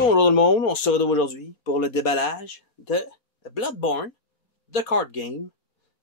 Bonjour tout le monde, on se retrouve aujourd'hui pour le déballage de Bloodborne, The Card Game,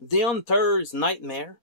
The Hunter's Nightmare,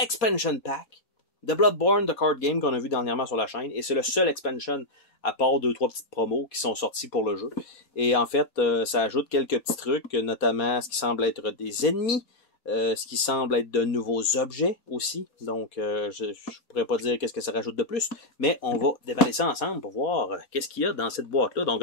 Expansion Pack, de Bloodborne, The Card Game qu'on a vu dernièrement sur la chaîne, et c'est le seul expansion à part 2-3 petites promos qui sont sorties pour le jeu. Et en fait, ça ajoute quelques petits trucs, notamment ce qui semble être des ennemis, ce qui semble être de nouveaux objets aussi. Donc, je ne pourrais pas dire qu'est-ce que ça rajoute de plus, mais on va déballer ça ensemble pour voir qu'est-ce qu'il y a dans cette boîte-là. Donc,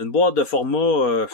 une boîte de format,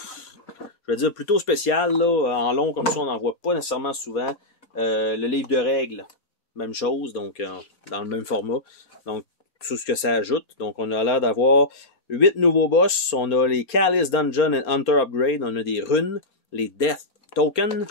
je vais dire, plutôt spécial, là, en long comme ça, on n'en voit pas nécessairement souvent. Le livre de règles, même chose, donc dans le même format. Donc, tout ce que ça ajoute. Donc, on a l'air d'avoir 8 nouveaux boss. On a les Chalice Dungeon and Hunter Upgrade. On a des runes, les Death Tokens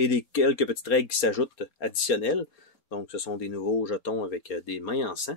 et quelques petites règles qui s'ajoutent additionnelles. Donc, ce sont des nouveaux jetons avec des mains en sang.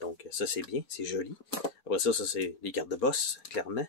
Donc, ça, c'est bien, c'est joli. Après ça, c'est des cartes de boss, clairement.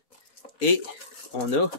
Et on a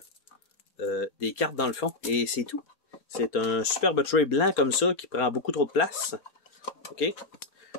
des cartes dans le fond. Et c'est tout. C'est un superbe tray blanc comme ça qui prend beaucoup trop de place. OK?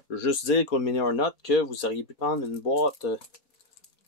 Je veux juste dire, Call Me or Not, que vous auriez pu prendre une boîte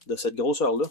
de cette grosseur-là,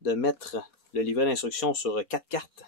de mettre le livret d'instruction sur 4 cartes,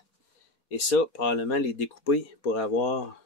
et ça, probablement les découper pour avoir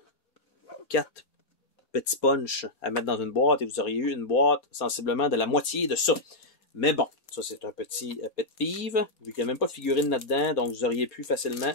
4 petits punch à mettre dans une boîte, et vous auriez eu une boîte sensiblement de la moitié de ça. Mais bon, ça c'est un petit pet peeve, vu qu'il n'y a même pas de figurine là-dedans, donc vous auriez pu facilement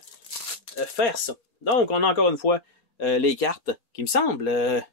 faire ça. Donc, on a encore une fois les cartes qui me semblent...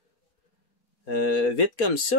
vite comme ça,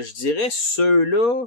je dirais ceux-là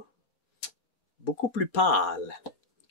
beaucoup plus pâles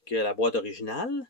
que la boîte originale.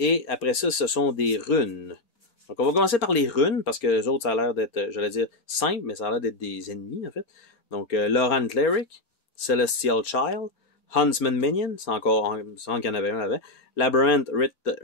Et après ça, ce sont des runes. Donc, on va commencer par les runes, parce que les autres, ça a l'air d'être, j'allais dire, simples, mais ça a l'air d'être des ennemis, en fait. Donc, Laurent Cleric, Celestial Child, Huntsman Minion, c'est encore, il me semble qu'il y en avait un avant, Labyrinth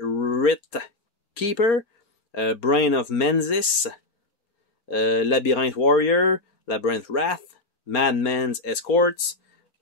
Writ Keeper, Brain of Mensis, Labyrinth Warrior, Labyrinth Wrath, Madman's Escorts,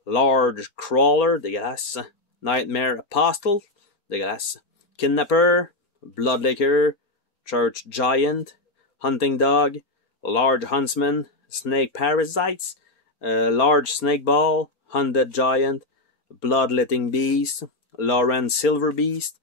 Large Crawler, dégueulasse, Nightmare Apostle, dégueulasse, Kidnapper, Bloodlicker, Church Giant, Hunting Dog, Large Huntsman, Snake Parasites, Large Snake Ball, Hunted Giant, Bloodletting Beast, Lauren Silver Beast,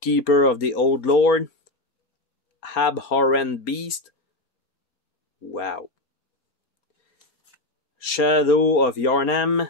Keeper of the Old Lord, Abhorrent Beast, wow, Shadow of Yarnam,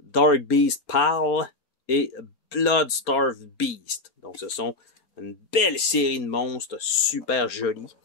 Dark Beast Pal et Bloodstarved Beast. Donc, ce sont une belle série de monstres super jolis.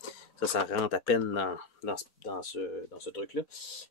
Ça rentre à peine dans ce truc-là.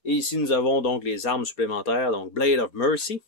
Et ici, nous avons donc les armes supplémentaires. Donc, Blade of Mercy,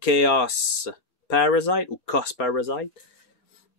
Chaos Parasite ou Cos Parasite,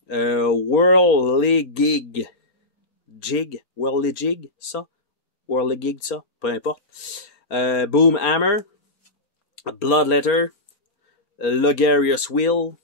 Whirly Jig, ça, peu importe. Boom Hammer, Bloodletter, Logarius Will,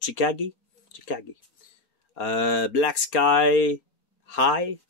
Chikagi, Black Sky High,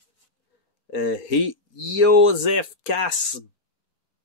Joseph Cass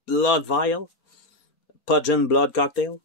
Blood Vial, Pudgeon Blood Cocktail,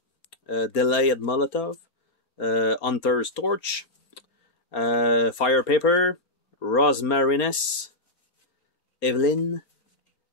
Delayed Molotov, Hunter's Torch, Fire Paper, Rosmarinus, Evelyn,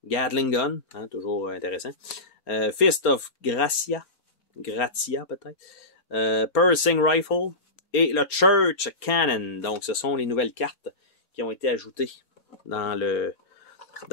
Gatling Gun, hein, toujours intéressant, Fist of Gratia peut-être, Pursing Rifle et le Church Cannon. Donc, ce sont les nouvelles cartes qui ont été ajoutées dans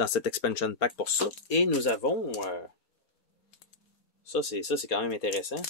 cet expansion pack pour ça. Et nous avons... ça, c'est quand même intéressant.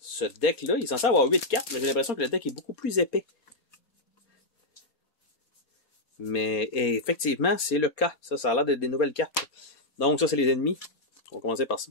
Ce deck-là, il est censé avoir 8 cartes, mais j'ai l'impression que le deck est beaucoup plus épais. Mais effectivement, c'est le cas. Ça a l'air d'être des nouvelles cartes. Donc, ça, c'est les ennemis. On va commencer par ça.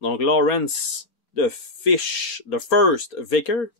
Donc, Lawrence the First Vicar.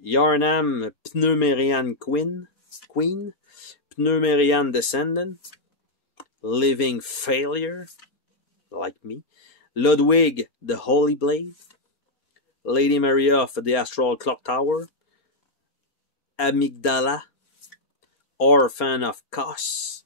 Yarnam Pneumerian Queen. Pneumerian Descendant. Living Failure. Like me. Ludwig the Holy Blade. Lady Maria of the Astral Clock Tower. Amygdala. Orphan of Kos.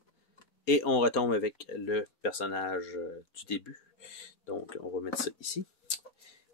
Et on retombe avec le personnage du début. Donc, on va mettre ça ici.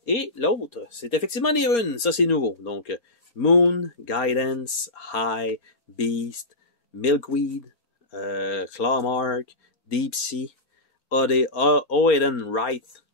Et l'autre, c'est effectivement des runes. Ça, c'est nouveau. Donc, Moon, Guidance, High, Beast, Milkweed, Clawmark, Deep Sea, Oeden Wright,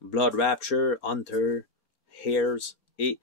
Blood Rapture, Hunter, Hairs et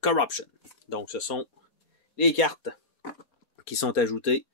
Corruption. Donc, ce sont les cartes qui sont ajoutées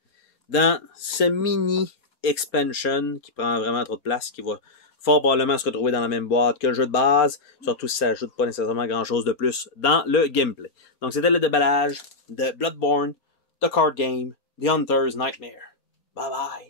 dans ce mini expansion qui prend vraiment trop de place, qui va fort probablement se retrouver dans la même boîte que le jeu de base, surtout si ça ajoute pas nécessairement grand chose de plus dans le gameplay. Donc c'était le déballage de Bloodborne, The Card Game, The Hunter's Nightmare. Bye bye!